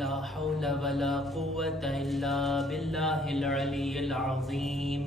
لا حول ولا قوة إلا بالله العلي العظيم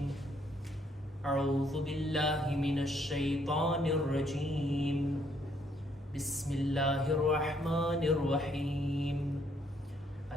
أعوذ بالله من الشيطان الرجيم بسم الله الرحمن الرحيم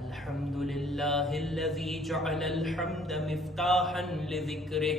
الحمد لله الذي جعل الحمد مفتاحا لذكره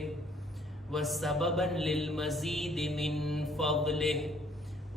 وسببا للمزيد من فضله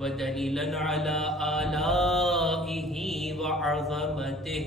ودليلا على آلائه وعظمته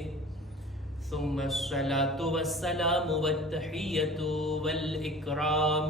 ثم الصلاة والسلام والتحية والإكرام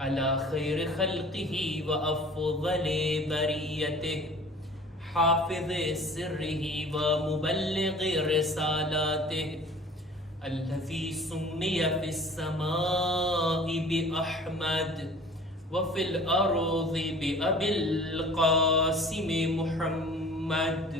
على خير خلقه وأفضل بريته حافظ سره ومبلغ رسالاته الذي سمي في السماء بأحمد وفي الأرض بأبي القاسم محمد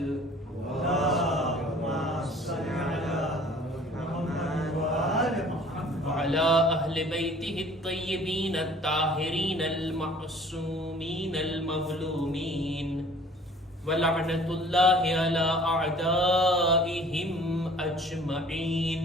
اللهم صل على محمد وآل محمد وعلى أهل بيته الطيبين الطاهرين المعصومين المظلومين ولعنة الله على أعدائهم أجمعين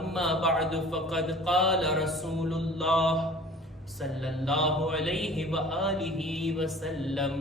أما بعد فقد قال رسول الله صلى الله عليه وآله وسلم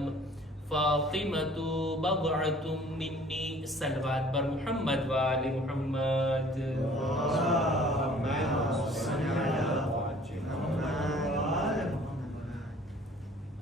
فاطمة بضعة مني صلوات بر محمد وآل محمد اللهم صل على محمد وآل محمد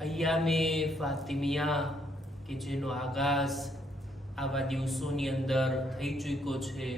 أيام ફાતિમિયા કે જેનો આગાઝ આવા દિવસોની અંદર થઈ ચૂક્યો છે.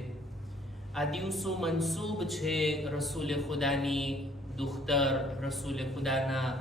આ દિવસો મનસૂબ છે રસૂલ ખુદાની દુખ્તર રસૂલ ખુદાના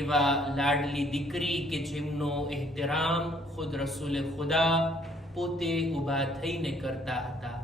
એવા લાડલી દીકરી કે જેમનો એહતરામ ખુદ રસૂલ ખુદા પોતે ઊભા થઈને કરતા હતા.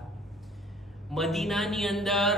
મદીનાની અંદર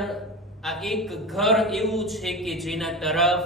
આ એક ઘર એવું છે કે જેના તરફ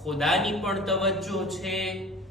ખુદાની પણ તવજ્જો છે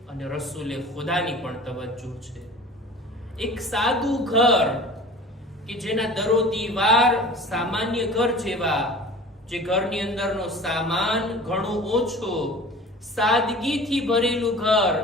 અને રસૂલે ખુદાની પણ તવજ્જો છે. એક સાદું ઘર કે જેના દરો દીવાર સામાન્ય ઘર જેવા, જે ઘરની અંદરનો સામાન ઘણો ઓછો, સાદગીથી ભરેલું ઘર,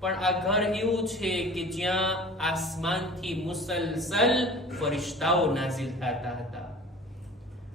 પણ આ ઘર એવું છે કે જ્યાં આસમાનથી મુસલસલ ફરિશ્તાઓ નાઝિલ થતા હતા.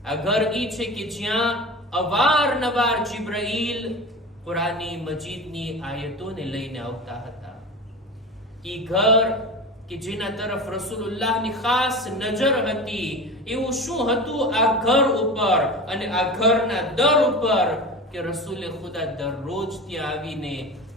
આ ઘર એ છે કે જ્યાં અવારનવાર જિબ્રાઈલ કુરાની મજીદની આયતોને લઈને આવતા હતા. એ ઘર કે જેના તરફ રસૂલુલ્લાહની ખાસ નજર હતી. એવું શું હતું આ ઘર ઉપર અને આ ઘરના દર ઉપર કે રસૂલે ખુદા દરરોજ ત્યાં આવીને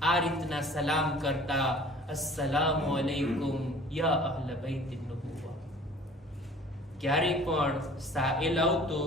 આ રીતના સલામ કરતા, અસ્સલામુ અલૈકુમ યા અહલ બૈત નુબુવા. ક્યારે પણ સાએલ આવતો,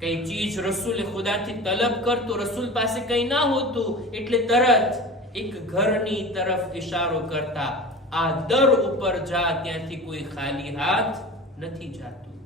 કઈ ચીજ રસૂલ ખુદાથી તલબ કરતો, રસૂલ પાસે કઈ ના હોતું એટલે તરત એક ઘરની તરફ ઇશારો કરતા, આ દર ઉપર જા, ત્યાંથી કોઈ ખાલી હાથ નથી જાતું.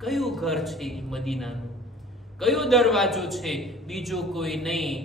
કયું ઘર છે એ મદીનાનું? કયો દરવાજો છે? બીજો કોઈ નહીં,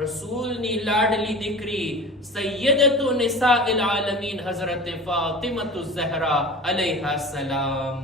રસૂલની લાડલી દીકરી સૈયદતુ નિસાઇલ આલમીન હઝરત ફાતિમતુ ઝહરા અલૈહા સલામ.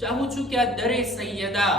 ચાહું છું કે આ દરે સૈયદા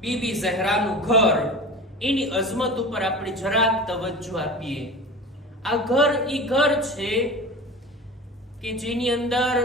બીબી ઝહરાનું ઘર, એની અઝમત ઉપર આપણે જરાક તવજ્જો આપીએ. આ ઘર ઈ ઘર છે કે જેની અંદર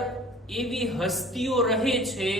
એવી હસ્તીઓ રહે છે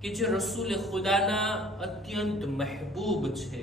કે જે રસૂલ ખુદાના અત્યંત મહેબૂબ છે.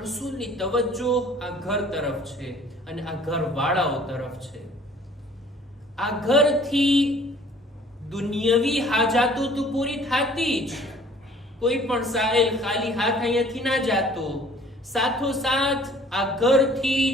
રસૂલની તવજ્જો આ ઘર તરફ છે અને આ ઘર વાળાઓ તરફ છે. આ ઘરથી દુનિયાવી હાજાતો તો પૂરી થતી જ, કોઈ પણ સાહેલ ખાલી હાથ અહીંયાથી ના જાતો. સાથોસાથ આ ઘરથી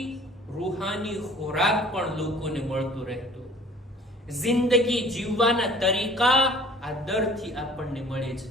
રૂહાની ખોરાક પણ લોકોને મળતો રહેતો. જિંદગી જીવવાના તરીકા આ દરથી આપણને મળે છે.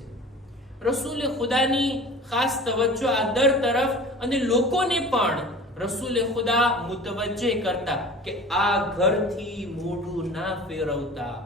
રસૂલે ખુદાની ખાસ તવજ્જો આ દર તરફ અને લોકોને પણ રસૂલે ખુદા મુતવજ્જે કરતા કે આ ઘરથી મોઢું ના ફેરવતા,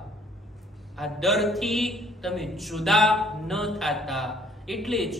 આ ડરથી તમે જુદા ન થાતા. એટલે જ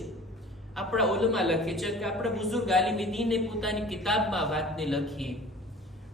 આપણા ઉલમા લખે છે કે આપણા બુઝુર્ગ આલિમે દીને પોતાની કિતાબમાં વાતને લખી.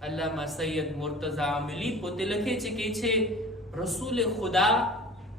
અલ્લામા સૈયદ મુર્તઝા આમિલી પોતે લખે છે કે છે રસૂલે ખુદા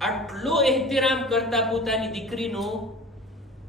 આટલો એહતરામ કરતા પોતાની દીકરીનો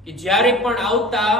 કે જ્યારે પણ આવતા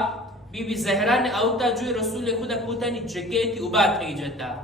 બીબી ઝહરાને આવતા જોઈ રસૂલે ખુદા પોતાની જગ્યાએથી ઊભા થઈ જતા,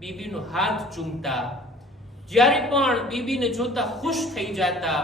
બીબીનો હાથ ચૂમતા, જ્યારે પણ બીબીને જોતા ખુશ થઈ જતા,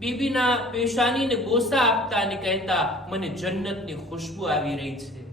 બીબીના પેશાનીને બોસા આપતા અને કહેતા, મને જન્નતની ખુશ્બુ આવી રહી છે.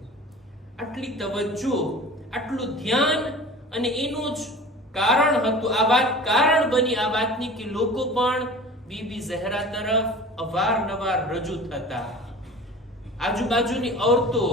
આટલી તવજ્જો, આટલું ધ્યાન, અને એનું જ કારણ હતું, આ વાત કારણ બની આ વાતની કે લોકો પણ બીબી ઝહરા તરફ અવારનવાર રજૂ થતા. આજુબાજુની औरतो,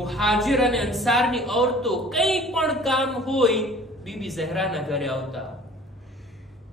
મુહાજિર અને અંસારની औरतो કંઈ પણ કામ હોય બીબી ઝહરાના ઘરે આવતા,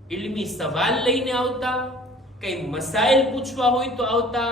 ઇલ્મી સવાલ લઈને આવતા, કઈ મસાઇલ પૂછવા હોય તો આવતા,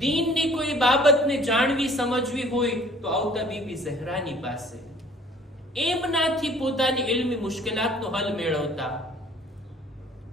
દીનની કોઈ બાબતને જાણવી સમજવી હોય તો આવતા બીબી ઝહરાની પાસે. એમનાથી પોતાની ઇલ્મી મુશ્કેલાતનો હલ મેળવતા.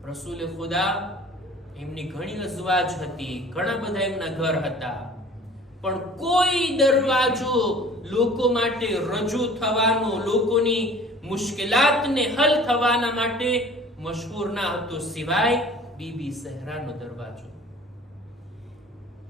રસૂલે ખુદા એમની ઘણી અઝવાજ હતી, ઘણા બધા એમના ઘર હતા, પણ કોઈ દરવાજો લોકો માટે રજૂ થવાનો, લોકોની મુશ્કેલાતને હલ થવાના માટે મશહૂર ના હતો સિવાય બીબી ઝહરાનો દરવાજો.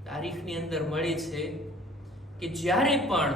તારીખની અંદર મળે છે કે જ્યારે પણ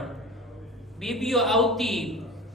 બીબીઓ આવતી,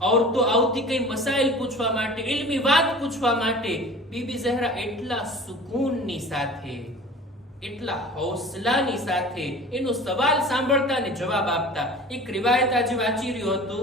औरतो આવતી કઈ મસાઇલ પૂછવા માટે, ઇલ્મી વાત પૂછવા માટે, બીબી ઝહરા એટલા સુકૂનની સાથે, એટલા હૌસલાની સાથે એનો સવાલ સાંભળતા અને જવાબ આપતા. એક રિવાયત આજે વાંચી રહ્યો હતો,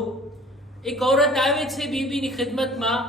એક औरत આવે છે બીબીની ખિદમતમાં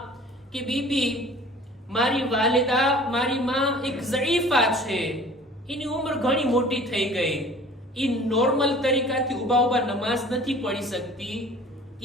કે બીબી, મારી વાલિદા, મારી માં એક ઝઈફા છે, એની ઉંમર ઘણી મોટી થઈ ગઈ, એ નોર્મલ તરીકાથી ઊભા ઊભા નમાઝ નથી પડી શકતી,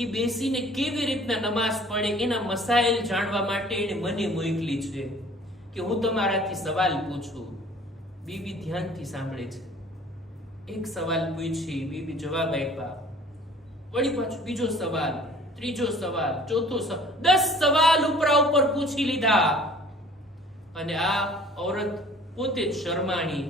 એ બેસીને કેવી રીતના નમાઝ પડે એના મસાઇલ જાણવા માટે એને મને મોકલી છે કે હું તમારાથી સવાલ પૂછું. બીબી ધ્યાનથી સાંભળે છે. એક સવાલ પૂછી, બીબી જવાબ આપ્યા, વળી પાછો બીજો સવાલ, ત્રીજો સવાલ, ચોથો સવાલ, 10 સવાલ ઉપર પૂછી લીધા. અને આ औरत પોતે જ શરમાણી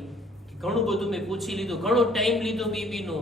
કે ઘણું બધું મેં પૂછી લીધું, ઘણો ટાઈમ લીધો બીબીનો.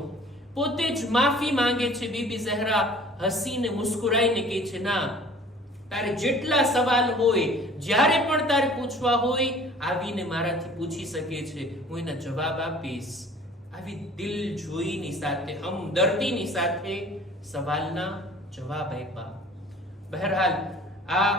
પોતે જ માફી માંગે છે. બીબી ઝહરા હસીને મુસ્કુરાઈને કહે છે, ના, તારે જેટલા સવાલ હોય, જ્યારે પણ તારે પૂછવા હોય, આવીને મારાથી પૂછી શકે છે, હું એના જવાબ આપીશ. આવી દિલજોઈની સાથે, હમદર્દીની સાથે સવાલના જવાબ આપ્યા. બહરહાલ આ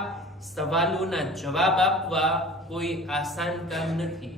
સવાલોના જવાબ આપવા કોઈ આસાન કામ નથી.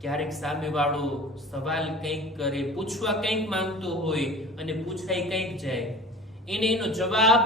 ક્યારેક સામેવાળો સવાલ કંઈક કરે, પૂછવા કંઈક માંગતો હોય અને પૂછાય કંઈક જાય, એને એનો જવાબ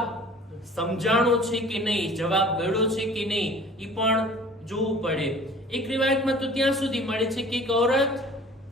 સમજાણો છે કે નહીં, જવાબ મળ્યો છે કે નહીં, એ પણ જોવું પડે. એક રિવાયતમાં તો ત્યાં સુધી મળે છે કે એક औरत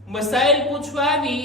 મસાઇલ પૂછવા આવી,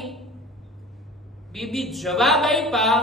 બીબી જવાબ આપ્યા,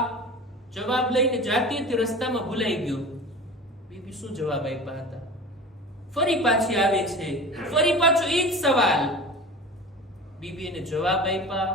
જવાબ લઈને જાતી હતી, રસ્તામાં ભૂલાઈ ગયો. બીબી શું જવાબ આપ્યા હતા? ફરી પાછી આવે છે, ફરી પાછો એ જ સવાલ. બીબી એને જવાબ આપ્યા,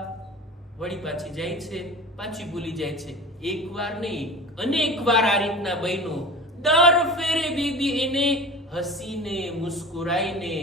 વળી પાછી જાય છે, પાછી ભૂલી જાય છે. એક વાર નહીં, અનેક વાર આ રીતના બન્યું. દર ફેરે બીબી એને હસીને, મુસ્કુરાઈને,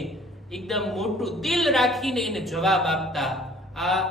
એકદમ મોટું દિલ રાખીને એને જવાબ આપતા. આ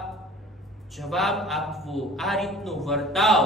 જવાબ આપવો, આ રીતનો વર્તાવ,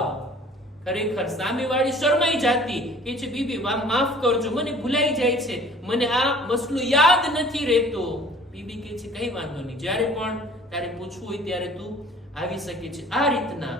ખરેખર સામેવાળી શરમાઈ જાતી કે છે, બીબી માફ કરજો, મને ભૂલાઈ જાય છે, મને આ મસલો યાદ નથી રહેતો. બીબી કહે છે, કઈ વાંધો નહીં, જ્યારે પણ તારે પૂછવું હોય ત્યારે તું આવી શકે છે. આ રીતના.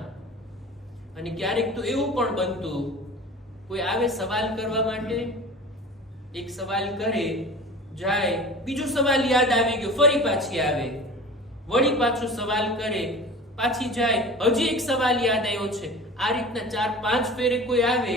અને ક્યારેક તો એવું પણ બનતું, કોઈ આવે સવાલ કરવા માટે, એક સવાલ કરે, જાય, બીજો સવાલ યાદ આવી ગયો, ફરી પાછી આવે, વળી પાછો સવાલ કરે, પાછી જાય, હજી એક સવાલ યાદ આવ્યો છે. આ રીતના 4-5 ફેરે કોઈ આવે.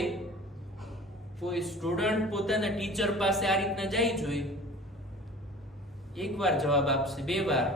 કોઈ સ્ટુડન્ટ પોતાના ટીચર પાસે આ રીતના જાય જોઈ, એક વાર જવાબ આપશે, 2 વાર,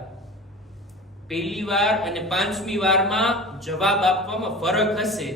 પહેલી વાર અને 5મી વારમાં જવાબ આપવામાં ફરક હશે,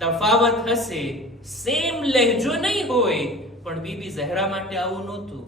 તફાવત હશે, સેમ લહેજો નહીં હોય. પણ બીબી ઝહરા માટે આવું નહોતું.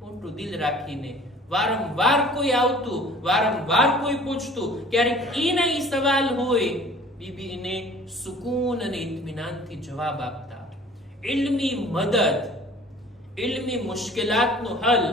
મોટું દિલ રાખીને વારંવાર કોઈ આવતું, વારંવાર કોઈ પૂછતું, ક્યારેક એના ઈ સવાલ હોય, બીબી એને સુકૂન અને ઇત્મીનાનથી જવાબ આપતા. ઇલ્મી મદદ, ઇલ્મી મુશ્કેલાતનો હલ.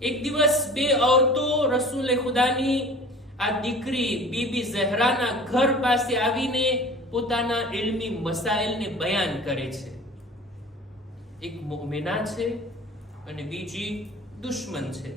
એક દિવસ 2 औरतो રસૂલે ખુદાની આ દીકરી બીબી ઝહરાના ઘર પાસે આવીને પોતાના ઇલ્મી મસાઇલને બયાન કરે છે. એક મુમિના છે અને બીજી દુશ્મન છે.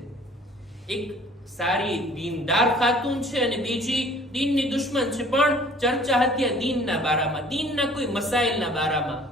એક સારી દીનદાર ખાતુન છે અને બીજી દીનની દુશ્મન છે, પણ ચર્ચા હતી આ દીનના બારામાં, દીનના કોઈ મસાઇલના બારામાં.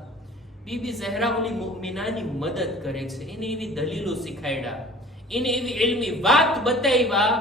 બીબી ઝહરા ઓલી મુમિનાની મદદ કરે છે, એને એવી દલીલો શીખાડ્યા, એને એવી ઇલ્મી વાત બતાવ્યા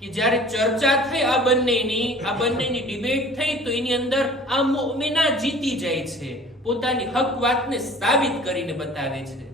કે જ્યારે ચર્ચા થઈ આ બંનેની ડિબેટ થઈ તો એની અંદર આ મુમિના જીતી જાય છે, પોતાની હક વાતને સાબિત કરીને બતાવે છે.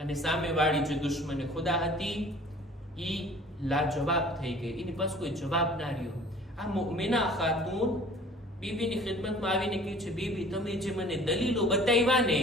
અને સામેવાળી જે દુશ્મને ખુદા હતી ઈ લાજવાબ થઈ ગઈ, એની પાસે કોઈ જવાબ ના રહ્યો. આ મુમિના ખાતુન બીબીની ખિદમતમાં આવીને કહે છે, બીબી તમે જે મને દલીલો બતાવ્યા ને,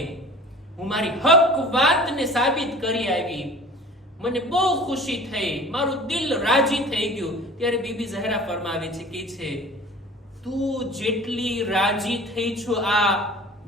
હું મારી હક વાતને સાબિત કરી આવી, મને બહુ ખુશી થઈ, મારું દિલ રાજી થઈ ગયું. ત્યારે બીબી ઝહરા ફરમાવે છે કે છે તું જેટલી રાજી થઈ છો આ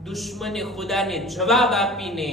દુશ્મને ખુદાને જવાબ આપીને,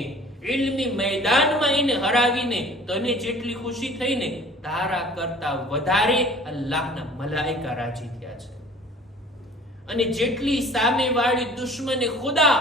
ઇલ્મી મેદાનમાં એને હરાવીને તને જેટલી ખુશી થઈ ને, તારા કરતા વધારે અલ્લાહના મલાઈકા રાજી થયા છે. અને જેટલી સામેવાળી દુશ્મને ખુદા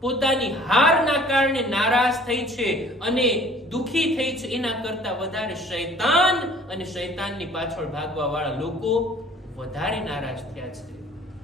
પોતાની હારના કારણે નારાજ થઈ છે અને દુખી થઈ છે, એના કરતા વધારે શૈતાન અને શૈતાનની પાછળ ભાગવા વાળા લોકો વધારે નારાજ થયા છે.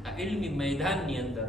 આ ઇલ્મી મેદાનની અંદર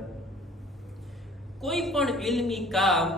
કોઈ પણ ઇલ્મી કામ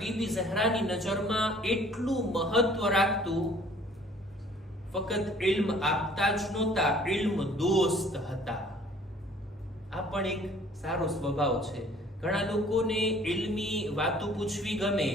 બીબી ઝહરાની નજરમાં એટલું મહત્વ રાખતું, ફક્ત ઇલ્મ આપતા જ નહોતા, ઇલ્મ દોસ્ત હતા. આ પણ એક સારો સ્વભાવ છે. ઘણા લોકોને ઇલ્મી વાતો પૂછવી ગમે,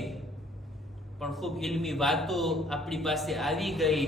પણ ખૂબ ઇલ્મી વાતો આપણી પાસે આવી ગઈ,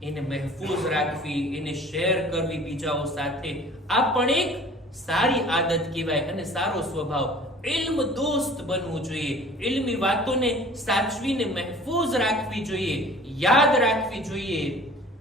એને મહેફૂઝ રાખવી, એને શેર કરવી બીજાઓ સાથે, આ પણ એક સારી આદત કહેવાય અને સારો સ્વભાવ. ઇલ્મ દોસ્ત બનવું જોઈએ, ઇલ્મી વાતોને સાચવીને મહેફૂઝ રાખવી જોઈએ, યાદ રાખવી જોઈએ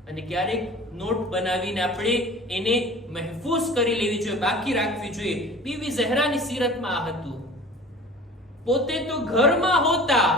અને ક્યારેક નોટ બનાવીને આપણે એને મહેફૂઝ કરી લેવી જોઈએ, બાકી રાખવી જોઈએ. બીબી ઝહરાની સીરતમાં આ હતું. પોતે તો ઘરમાં હોતા,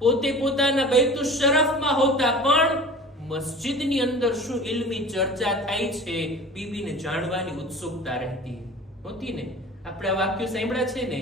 પોતે પોતાના બૈતુલ શરફમાં હોતા, પણ મસ્જિદની અંદર શું ઇલ્મી ચર્ચા થાય છે બીબીને જાણવાની ઉત્સુકતા રહેતી હોતી ને. આપણે આ વાક્યો સાંભળ્યા છે ને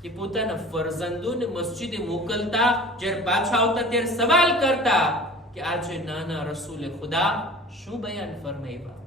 કે પોતાના ફરજંદોને મસ્જિદે મોકલતા, જ્યારે પાછા આવતા ત્યારે સવાલ કરતા કે આજે નાના રસૂલે ખુદા શું બયાન ફરમાવ્યા,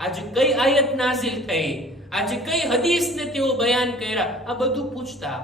આજે કઈ આયત નાઝિલ થઈ, આજે કઈ હદીસને તેઓ બયાન કર્યા, આ બધું પૂછતા.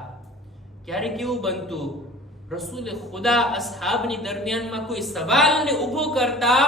ક્યારે કેવું બનતું, રસૂલે ખુદા અસહાબની દરમિયાનમાં કોઈ સવાલને ઊભો કરતા,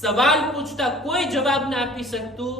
સવાલ પૂછતા, કોઈ જવાબ ના આપી શકતું,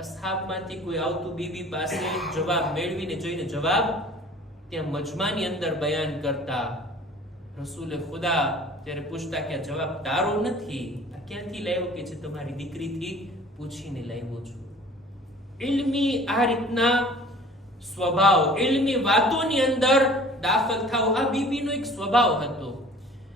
અસહાબમાંથી કોઈ આવતું બીબી પાસે જવાબ મેળવીને જોઈને જવાબ ત્યાં મજમાની અંદર બયાન કરતા. રસૂલે ખુદા ત્યારે પૂછતા કે આ જવાબ તારો નથી, આ ક્યાંથી લાવ્યો? કે છે તમારી દીકરીથી પૂછીને લાવ્યો છું. ઇલ્મી આ રીતના સ્વભાવ, ઇલ્મી વાતોની અંદર દાખલ થાવ, આ બીબીનો એક સ્વભાવ હતો.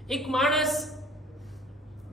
એક માણસ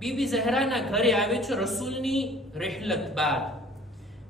બીબી ઝહરાના ઘરે આવે છે રસૂલની રહેલત બાદ.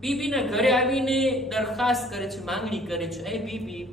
બીબીના ઘરે આવીને દરખાસ્ત કરે છે, માંગણી કરે છે, એ બીબી,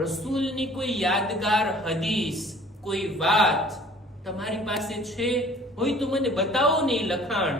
રસૂલની કોઈ યાદગાર હદીસ, કોઈ વાત તમારી પાસે છે હોય તો મને બતાવો ને એ લખાણ,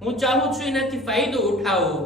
હું ચાહું છું એનાથી ફાયદો ઉઠાવો.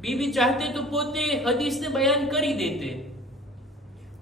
બીબી ચાહતે તો પોતે હદીસને બયાન કરી દેતે,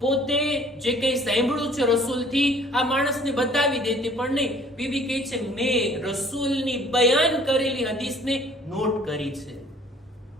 પોતે જે કઈ સાંભળ્યું છે રસૂલથી આ માણસને બતાવી દેતે, પણ નહીં. બીબી કહે છે મેં રસૂલની બયાન કરેલી હદીસને નોટ કરી છે,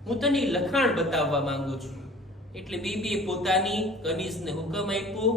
હું તને લખાણ બતાવવા માંગુ છું. એટલે બીબીએ પોતાની કનીઝને હુકમ આપ્યો,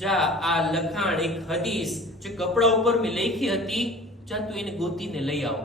જા આ લખાણ, એક હદીસ જે કપડા ઉપર મેં લખી હતી, જા તું એને ગોતીને લઈ આવ.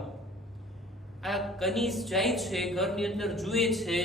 આ કનીઝ જાય છે, ઘરની અંદર જુએ છે,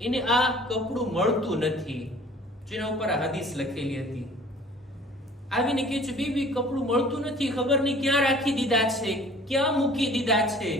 એને આ કપડું મળતું નથી જેના ઉપર આ હદીસ લખેલી હતી. આવીને કહે છે બીબી કપડું મળતું નથી, ખબર નહીં ક્યાં રાખી દીધા છે, ક્યાં મૂકી દીધા છે.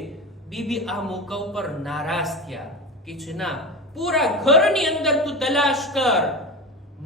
બીબી આ મોકા ઉપર નારાજ થયા, કે છે ના, પૂરા ઘરની અંદર તું તલાશ કર,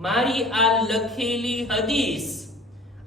મારી આ લખેલી હદીસ,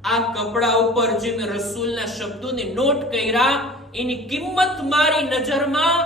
આ કપડા ઉપર જે મેં રસૂલના શબ્દોને નોટ કર્યા, એની કિંમત મારી નજરમાં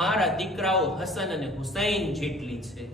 મારા દીકરાઓ હસન અને હુસૈન જેટલી છે.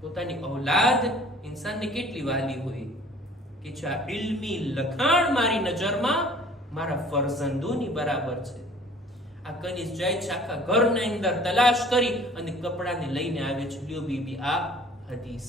પોતાની ઔલાદ ઇન્સાનને કેટલી વાલી હોય કે છે આ ઇલ્મી લખાણ મારી નજરમાં મારા ફરજંદોની બરાબર છે. આ કનીઝ જાય છે, આખા ઘરની અંદર તલાશ કરી અને કપડાને લઈને આવે છે, લ્યો બીબી આ હદીસ.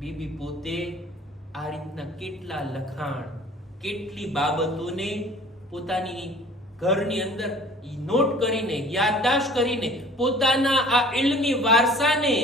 બીબી પોતે આ રીતના કેટલા લખાણ કેટલી બાબતોને પોતાની ઘરની અંદર નોટ કરીને, યાદદાશ્ત કરીને, પોતાના આ ઇલ્મી વારસાને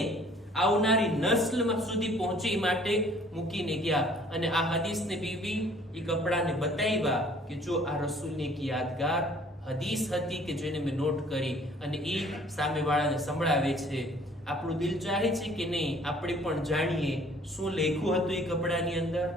આવનારી નસ્લ સુધી પહોંચી માટે મૂકીને ગયા. અને આ હદીસને બીબી એ કપડાને બતાવ્યા કે જો આ રસૂલની એક યાદગાર હદીસ હતી કે જેને મેં નોટ કરી, અને એ સામેવાળાને સંભળાવે છે. આપણું દિલ ચાહે છે કે નહીં આપણે પણ જાણીએ શું લખ્યું હતું એ કપડાની અંદર,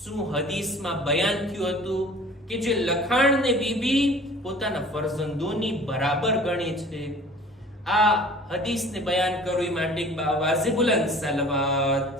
શું હદીસમાં બયાન થયું હતું, કે જે લખાણને બીબી પોતાના ફરજંદોની બરાબર ગણે છે. આ હદીસને બયાન કરવું એ માટે એક આવાજે બુલંદ સલવાત.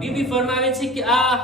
બીબી ફરમાવે છે કે આ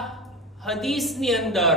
હદીસની અંદર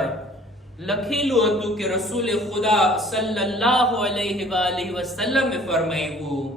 લખેલું હતું કે રસૂલે ખુદા સલ્લલ્લાહુ અલૈહિ વસલ્લમે ફરમાયું,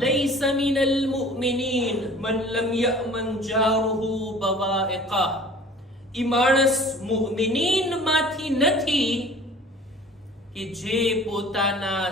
ليس من المؤمنين من لم يأمن جاره بوائقه. ઈ માણસ મુઅમિનીન માંથી નથી કે જે પોતાના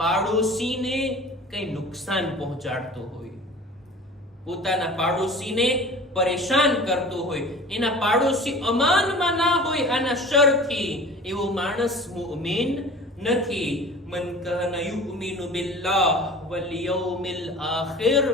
પાડોશીને કઈ નુકસાન પહોંચાડતો હોય, પોતાના પાડોશીને પરેશાન કરતો હોય, એના પાડોશી અમાનમાં ના હોય આના શરથી, એવો માણસ મુઅમિન નથી. મન કાના યુમિનુ બિલ્લાહ વલ યૌમિલ આખિર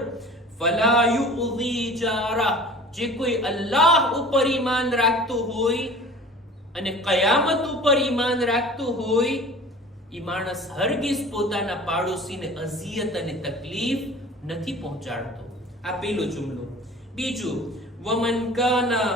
ફલા યુઝી જારા. જે કોઈ અલ્લાહ ઉપર ઈમાન રાખતો હોય અને કયામત ઉપર ઈમાન રાખતો હોય, ઈ માણસ હરગીઝ પોતાના પાડોશીને અઝિયત અને તકલીફ નથી પહોંચાડતો. આ પહેલો જુમલો. બીજું, વમન કાના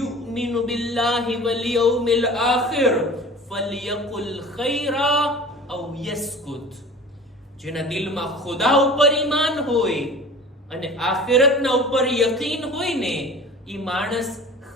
યુમિનુ બિલ્લાહી વલ યૌમિલ આખિર ફલયકુલ ખૈરા અવ યસ્કુત. જેના દિલમાં ખુદા ઉપર ઈમાન હોય અને આખિરતના ઉપર યકીન હોય ને, ઈ માણસ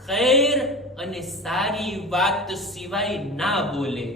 ખૈર અને સારી વાત સિવાય ના બોલે.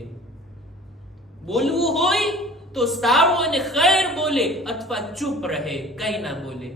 બોલવું હોય તો સારું અને ખૈર બોલે, અથવા ચૂપ રહે, કઈ ના બોલે.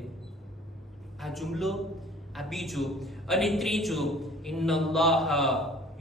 આ જુમલો, આ બીજો. અને ત્રીજો, ઇન્નલ્લાહ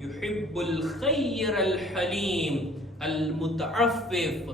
યુહિબ્બુલ ખૈરલ હલીમ અલ મુતઅફ્ફિફ.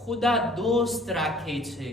ખુદા દોસ્ત રાખે છે,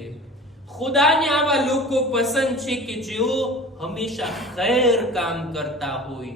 ખુદાને આવા લોકો પસંદ છે કે જેઓ હંમેશા ખૈર કામ કરતા હોય,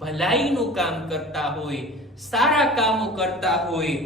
ભલાઈનું કામ કરતા હોય, સારા કામો કરતા હોય.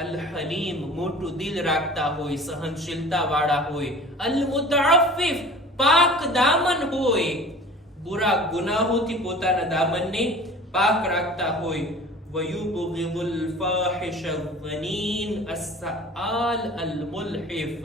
અલ હલીમ, મોટું દિલ રાખતા હોય, સહનશીલતા વાળા હોય. અલ મુતઅફ્ફિફ, પાક દામન હોય, બુરા ગુનાહોથી પોતાના દામનને પાક રાખતા હોય. વયુબગિદુલ ફાહિશ અઝનીન અસ્સાલ અલ મુલહિફ.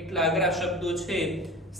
એટલા અઘરા શબ્દો છે,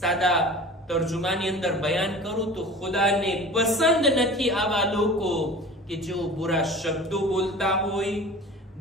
સાદા તર્જુમાની અંદર બયાન કરું તો ખુદાને પસંદ નથી આવા લોકો કે જેઓ બુરા શબ્દો બોલતા હોય,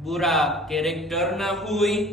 બુરા કેરેક્ટરના હોય,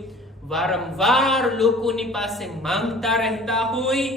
વારંવાર લોકોની પાસે માંગતા રહેતા હોય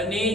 અને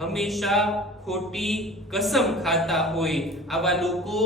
હંમેશા ખોટી કસમ ખાતા હોય. આવા લોકો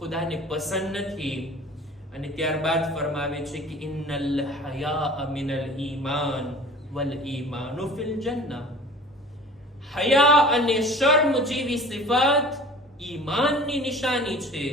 ખુદાને પસંદ નથી. અને ત્યારબાદ ફરમાવે છે કે ઇન્નલ હયા મિનલ ઈમાન વલ ઈમાનુ ફિલ જન્નહ. હયા અને શર્મ જેવી સિફાત ઈમાનની નિશાની છે,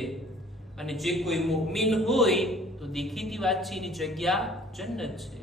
અને જે કોઈ મુમિન હોય તો દેખીતી વાત છે એની જગ્યા જન્નત છે.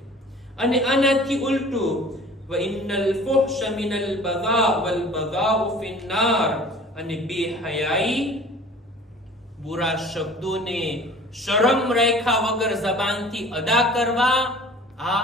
અને આનાથી ઉલટું, વ ઇન્નલ ફુહશ મિનલ બગા વલ બગાઉ ફિન નાર. અને બેહયાઈ, બુરા શબ્દોને શરમ રાખ્યા વગર જબાનથી અદા કરવા, આ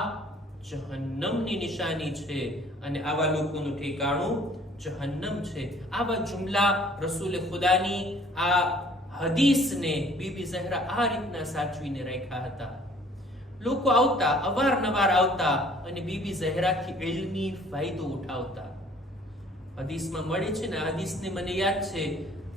જહન્નમની નિશાની છે, અને આવા લોકોનું ઠેકાણું જહન્નમ છે. આવા જુમલા રસૂલે ખુદાની આ હદીસને બીબી ઝહરા આ રીતના સાચવીને રાખ્યા હતા. લોકો આવતા, અવારનવાર આવતા અને બીબી ઝહરાથી ઇલ્મી ફાયદો ઉઠાવતા. હદીસમાં મળે છે ને, હદીસને મને યાદ છે,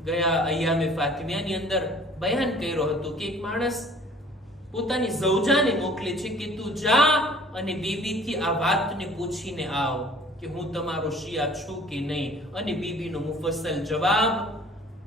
ગયા અય્યામે ફાતિમિયાની અંદર બયાન કર્યો હતો કે એક માણસ પોતાની ઝૌજાને મોકલે છે કે તું જા અને બીબીથી આ વાતને પૂછીને આવ કે હું તમારો શિયા છું કે નહીં. અને બીબીનો મુફસ્સલ જવાબ,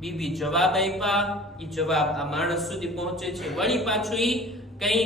બીબી જવાબ આપ્યા, એ જવાબ આ માણસ સુધી પહોંચે છે. વળી પાછું ઈ કઈ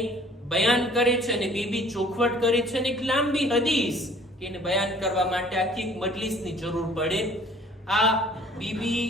બયાન કરે છે અને બીબી ચોખવટ કરે છે, અને એક લાંબી હદીસ કે એને બયાન કરવા માટે આખી એક મજલિસની જરૂર પડે. આ બીબી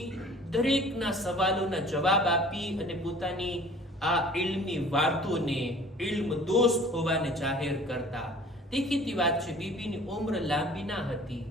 દરેકના સવાલોના જવાબ આપી અને પોતાની આ ઇલ્મી વાતોને ઇલ્મ દોસ્ત હોવાને જાહેર કરતા. દેખીતી વાત છે, બીબીની ઉંમર લાંબી ના હતી.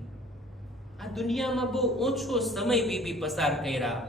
આ દુનિયામાં બહુ ઓછો સમય બીબી પસાર કર્યા,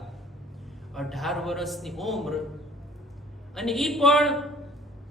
18 વર્ષની ઉંમર, અને એ પણ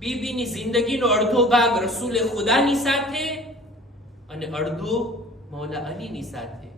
બીબીની જિંદગીનો અડધો ભાગ રસૂલે ખુદાની સાથે અને અડધો મૌલા અલીની સાથે.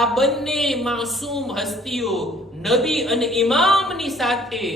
આ બંને માસૂમ હસ્તીઓ નબી અને ઇમામની સાથે,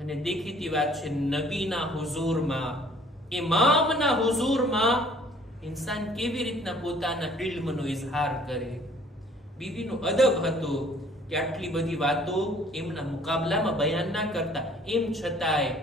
અને દેખીતી વાત છે, નબીના હુઝુરમાં, ઇમામના હુઝુરમાં ઇન્સાન કેવી રીતના પોતાના ઇલ્મનો ઇઝહાર કરે. બીબીનો અદબ હતો કે આટલી બધી વાતો એમના મુકાબલામાં બયાન ના કરતા. એમ છતાંય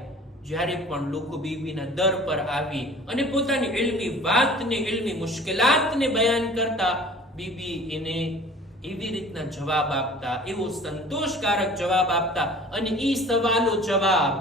જ્યારે પણ લોકો બીબીના દર પર આવી અને પોતાની ઇલ્મી વાતને, ઇલ્મી મુશ્કેલાતને બયાન કરતા, બીબી એને એવી રીતના જવાબ આપતા, એવો સંતોષકારક જવાબ આપતા. અને ઈ સવાલો જવાબ,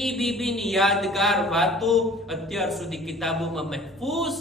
ઈ બીબીની યાદગાર વાતો અત્યાર સુધી કિતાબોમાં મહેફૂઝ,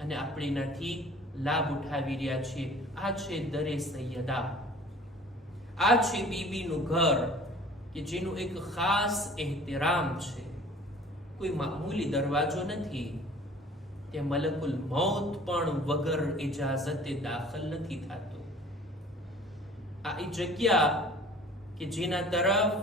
અને આપણે એનાથી લાભ ઉઠાવી રહ્યા છીએ. આ છે દરે સૈયદા, આ છે બીબીનું ઘર કે જેનું એક ખાસ એહતરામ છે. કોઈ મામૂલી દરવાજો નથી, તે મલકુલ મૌત પણ વગર ઇજાઝતે દાખલ નથી થતો. આ એ જગ્યા કે જેના તરફ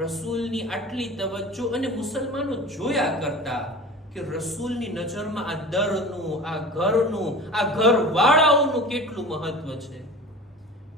રસૂલની આટલી તવજ્જો, અને મુસલમાનો જોયા કરતા કે રસૂલની નજરમાં આ દરનું, આ ઘરનું, આ ઘરવાળાઓનું કેટલું મહત્વ છે.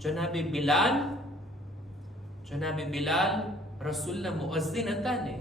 જનાબે બિલાલ રસૂલના મુઅઝ્ઝિન હતા ને.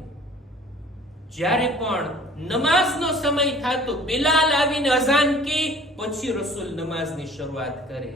જ્યારે પણ નમાઝનો સમય થતો, બિલાલ આવીને અઝાન કે પછી રસૂલ નમાઝની શરૂઆત કરે.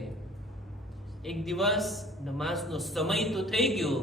એક દિવસ નમાઝનો સમય તો થઈ ગયો,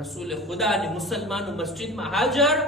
રસૂલે ખુદા અને મુસલમાનો મસ્જિદમાં હાજર,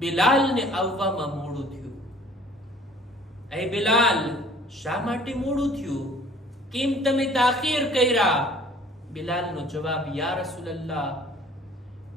બિલાલને આવવામાં મોડું થયું. એ બિલાલ, શા માટે મોડું થયું? કેમ તમે તાખીર કર્યા? બિલાલનો જવાબ, યા રસૂલલ્લાહ,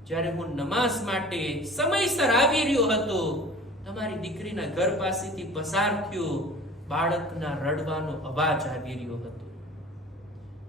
જ્યારે હું નમાઝ માટે સમયસર આવી રહ્યો હતો, તમારી દીકરીના ઘર પાસેથી પસાર થયો, બાળકના રડવાનો અવાજ આવી રહ્યો હતો.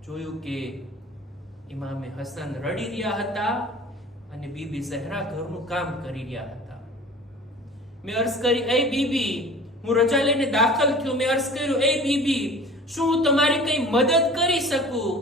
જોયું કે ઇમામે હસન રડી રહ્યા હતા અને બીબી ઝહરા ઘરનું કામ કરી રહ્યા હતા. મેં અર્ઝ કરી, એ બીબી, હું રજા લઈને દાખલ થયો. મેં અર્ઝ કર્યું, એ બીબી, શું હું તમારી કઈ મદદ કરી શકું?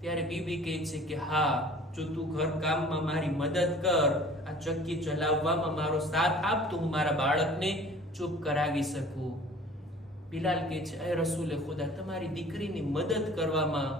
ત્યારે બીબી કહે છે કે હા, જો તું ઘર કામમાં મારી મદદ કર, આ ચક્કી ચલાવવામાં મારો સાથ આપ, તો હું મારા બાળકને ચૂપ કરાવી શકું. બિલાલ કહે છે, એ રસૂલે ખુદા, તમારી દીકરીની મદદ કરવામાં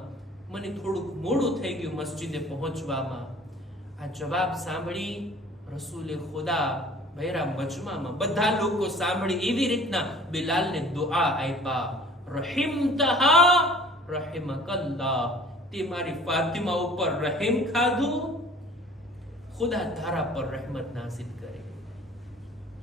મને થોડુંક મોડું થઈ ગયું મસ્જિદે પહોંચવામાં. આ જવાબ સાંભળી રસૂલે ખુદા બહેરા મજમામાં બધા લોકો સાંભળી એવી રીતના બિલાલને દુઆ આપ્યા, રહિમતહા રહિમકલ્લાહ, તે મારી ફાતિમા ઉપર રહેમ ખાધું, ખુદા તારા પર રહેમત નાઝિલ કરે.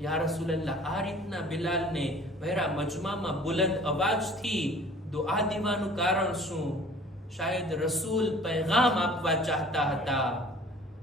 યા રસૂલલ્લાહ, આ રીતના બિલાલને બહેરા મજમામાં બુલંદ અવાજથી દુઆ દેવાનું કારણ શું? શાયદ રસૂલ પૈગામ આપવા ચાહતા હતા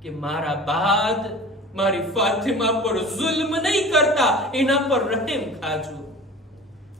કે મારા બાદ મારી ફાતિમા પર જુલ્મ નહીં કરતા, એના પર રહેમ ખાજો.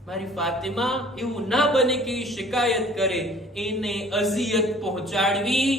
મારી ફાતિમા એવું ના બને કે શિકાયત કરે, એને અઝિયત પહોંચાડવી,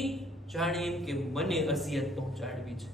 જાણે એમ કે મને અઝિયત પહોંચાડવી છે,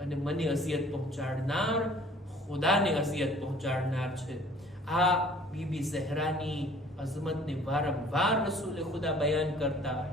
અને મને અઝિયત પહોંચાડનાર ખુદાને અઝિયત પહોંચાડનાર છે. આ બીબી ઝહરાની અઝમતને વારંવાર રસૂલે ખુદા બયાન કરતા,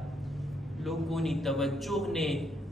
લોકોની તવજ્જોને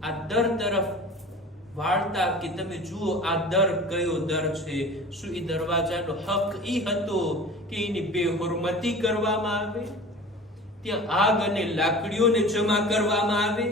આ દર તરફ વાળતા કે તમે જુઓ આ દર કયો દર છે. શું એ દરવાજાનો હક ઈ હતો કે એની બેહુરમતી કરવામાં આવે, ત્યાં આગ અને લાકડીઓને જમા કરવામાં આવે,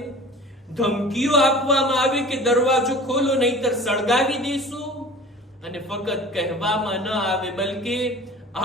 ધમકીઓ આપવામાં આવે કે દરવાજો ખોલો નહીતર સળગાવી દેશું, અને ફક્ત કહેવામાં ન આવે બલકે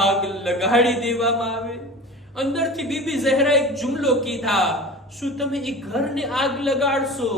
આગ લગાડી દેવામાં આવે. અંદરથી બીબી ઝહરા એક જુમલો કીધા, શું તમે એ ઘરને આગ લગાડશો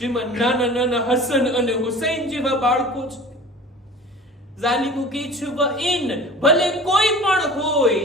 જેમાં નાના નાના હસન અને હુસૈન જેવા બાળકો છે? ઝાલિમો કહે છે, વઇન, ભલે કોઈ પણ હોય,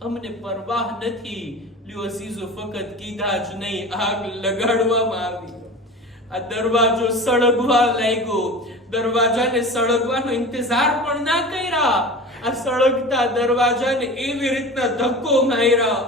અમને પરવાહ નથી. લ્યો અઝીઝો, ફક્ત કીધા જ નહીં, આગ લગાડવામાં આવી. આ દરવાજો સળગવા લાગ્યો. દરવાજાને સળગવાનો ઇંતજાર પણ ના કર્યા. આ સળગતા દરવાજાને એવી રીતના ધક્કો માર્યા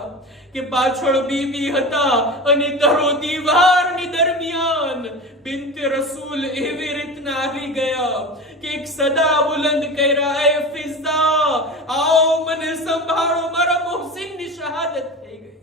કે પાછળ બીબી હતા અને દરો દીવારની દરમિયાન બિન્તે રસૂલ એવી રીતના આવી ગયા કે એક સદા બુલંદ કર્યા, એ ફિઝા આવો મને સંભાળો, મારા મોહસિનની શહાદત થઈ ગઈ.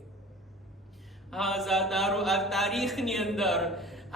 આ તારીખની અંદર,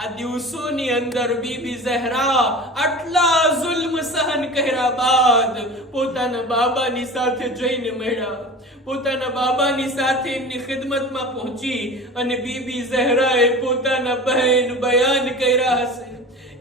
આ દિવસોની અંદર બીબી ઝહરા આટલા જુલ્મ સહન કર્યા બાદ પોતાના બાબાની સાથે જઈને મળ્યા. પોતાના બાબાની સાથે એમની ખિદમતમાં પહોંચી અને બીબી ઝહરાએ પોતાના બહેન બયાન કર્યા હશે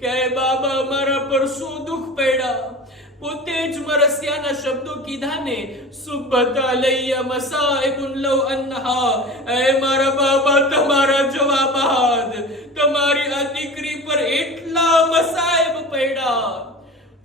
કે બાબા અમારા પર શું દુઃખ પડ્યા. પોતે જ મરસિયાના શબ્દો કીધા ને, સુબત અલૈયા મસાઇબુન લવ અન્હા, એ મારા બાબા તમારા જવા બાદ તમારી આ દીકરી પર એટલા મસાઇબ પડ્યા,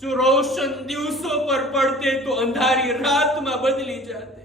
જો રોશન દિવસો પર પડતે તો અંધારી રાતમાં બદલી જાતે.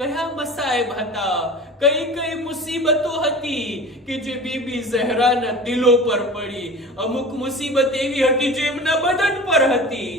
કયા મસાઇબ હતા, કઈ કઈ મુસીબતો હતી કે જે બીબી ઝહરાના દિલો પર પડી. અમુક મુસીબત એવી હતી જે એમના બદન પર હતી,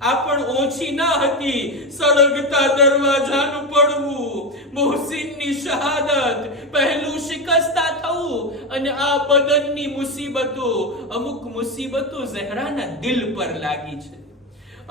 આ પણ ઓછી ના હતી. સળગતા દરવાજાનું પડવું, મોહસિનની શહાદત, પહેલું શિકસ્તા થવું, અને આ બદનની મુસીબતો. અમુક મુસીબતો ઝહરાના દિલ પર લાગી છે,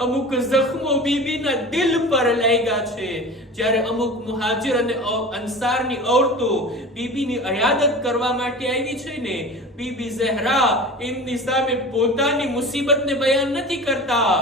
અમુક જખ્મો બીબીના દિલ પર લાગ્યા છે. જ્યારે અમુક મુહાજિર અને અંસારની औरतो બીબીની અયાદત કરવા માટે આવી છે ને, બીબી ઝહરા એમની સામે પોતાની મુસીબતને બયાન નથી કરતા,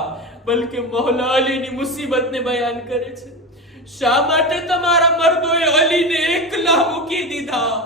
બલકે મૌલા અલીની મુસીબતને બયાન કરે છે. શા માટે તમારા મર્દોએ અલીને એકલા મૂકી દીધા?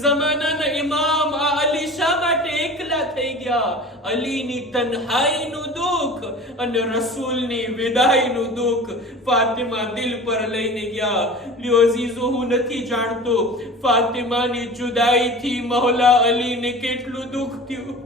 જમાનાના ઇમામ આ અલી શા માટે એકલા થઈ ગયા? અલીની તન્હાઈનું દુઃખ અને રસૂલની વિદાયનું દુઃખ ફાતિમા દિલ પર લઈને ગયા. લ્યો અઝીઝો, હું નથી જાણતો ફાતિમાની જુદાઈથી મૌલા અલીને કેટલું દુઃખ થયું.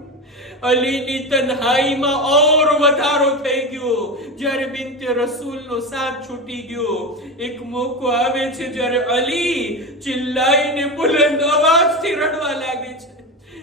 અલીની તન્હાઈમાં ઓર વધારો થઈ ગયો જ્યારે બિન્તે રસૂલનો સાથ છૂટી ગયો. એક મોકો આવે છે જ્યારે અલી ચિલ્લાઈને બુલંદ અવાજથી રડવા લાગે છે.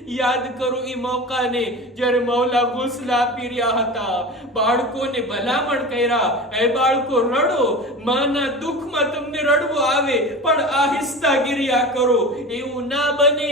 યાદ કરો એ મોકાને જ્યારે મૌલા ગુસ્લ આપી રહ્યા હતા, બાળકોને ભલામણ કર્યા, એ બાળકો રડો, માના દુઃખમાં તમને રડવું આવે પણ આહિસ્તા ગિરિયા કરો, એવું ના બને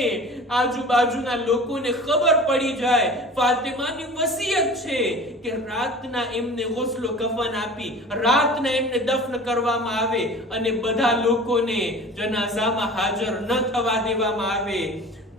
આજુબાજુના લોકોને ખબર પડી જાય. ફાતિમાની વસિયત છે કે રાતના એમને ગુસ્લો કફન આપી રાતના એમને દફન કરવામાં આવે અને બધા લોકોને જનાઝામાં હાજર ન થવા દેવામાં આવે.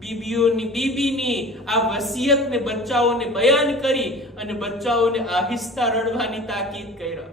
બીબીની આ વસિયતને બચ્ચાઓને બયાન કરી અને બચ્ચાઓને આહિસ્તા રડવાની તાકીદ કરી.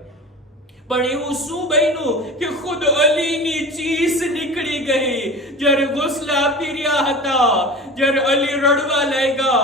પણ એવું શું બન્યું કે ખુદ અલીની ચીસ નીકળી ગઈ જ્યારે ગોસલા આપી રહ્યા હતા. જ્યારે અલી રડવા લાગ્યા,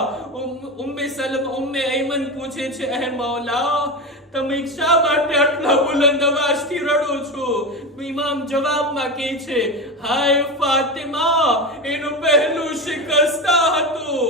ઉમ્મે અયમન પૂછે છે, હે મૌલા તમે શા માટે આટલા બુલંદ અવાજથી રડો છો? ઇમામ જવાબમાં કહે છે, હાય ફાતિમા, એનું પહેલું શિકસ્તા હતું,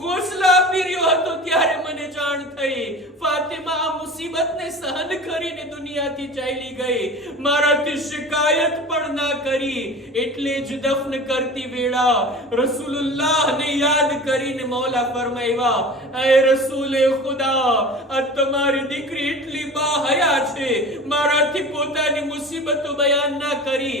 ગોસલા આપી રહ્યો હતો ત્યારે મને જાણ થઈ. ફાતિમા આ મુસીબતને સહન કરીને દુનિયાથી ચાલી ગઈ, મારાથી શિકાયત પણ ના કરી. એટલે જ દફન કરતી વેળા રસૂલુલ્લાહને યાદ કરીને મૌલા ફરમાવ્યા, એ રસૂલે ખુદા, આ તમારી દીકરી એટલી બાહયા છે, મારાથી પોતાની મુસીબતો બયાન ના કરી.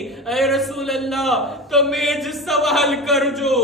એ રસૂલલ્લાહ, તમે જ સવાલ કરજો,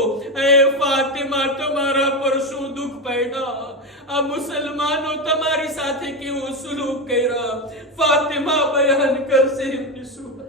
એ ફાતિમા તમારા પર શું દુઃખ પડ્યા? આ મુસલમાનો તમારી સાથે કેવો સુલૂક કર્યા? ફાતિમા બયાન કરશે એમની સુબહ.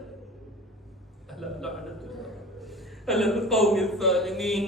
અલલ કૌમિલ ઝાલિમીન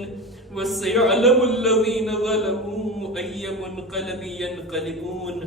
વસયઅલમુ અલ્લઝીન ઝલમુ અય્ય મુનકલબિ યનકલિબૂન.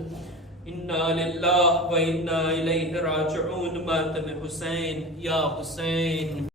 इन्ना लिल्लाहि व इन्ना इलैहि राजिऊन. मातम हुसैन या हुसैन.